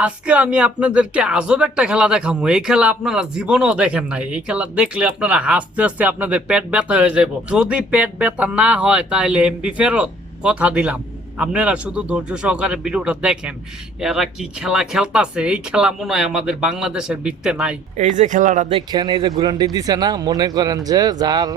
আজকে আমি আপনাদেরকে আজব একটা খেলা দেখাবো। এই খেলা আপনারা জীবনেও দেখেন নাই। এই খেলা দেখলে আপনারা হাসতে হাসতে আপনাদের পেট ব্যথা হয়ে যাব। যদি পেট ব্যথা না হয় তাহলে এমবি ফেরত, কথা দিলাম। আপনারা শুধু ধৈর্য সহকারে ভিডিওটা দেখেন। এরা কি খেলা খেলতাছে, এই খেলা মনে হয় আমাদের বাংলাদেশের বৃত্তে নাই। এই যে খেলাটা দেখেন, এই যে গুরান্ডি দিছে না, মনে করেন যে যার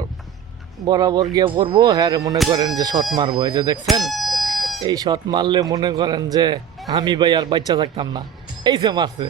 বরাবর গিয়ে পড়বো, হ্যাঁ রে, মনে করেন যে শট মারবো। এই যে দেখছেন, এই শট মারলে মনে করেন যে আমি ভাই আর বাচ্চা থাকতাম না। এই যে মারছে,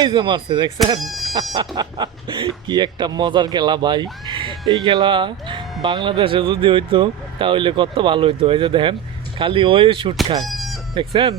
এই যে মারছে, দেখছেন? কি একটা মজার খেলা ভাই। এই খেলা বাংলাদেশে যদি হইতো তাহলে কত ভালো হইতো। এই যে দেখেন, খালি ওই শুট খায়, দেখছেন?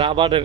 রাবারের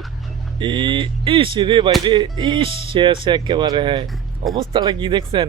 ইস রে ভাই রে, ইস শেষ একেবারে। হ্যাঁ, অবস্থাটা কি দেখছেন?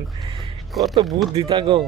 কত বুদ্ধি থাকো।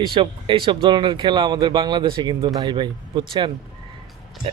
এইসব এইসব ধরনের খেলা আমাদের বাংলাদেশে কিন্তু নাই ভাই, বুঝছেন?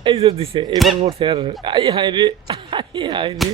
এই যে দিছে, এবার মরছে। আর আই হাই রে, আই হাই রে।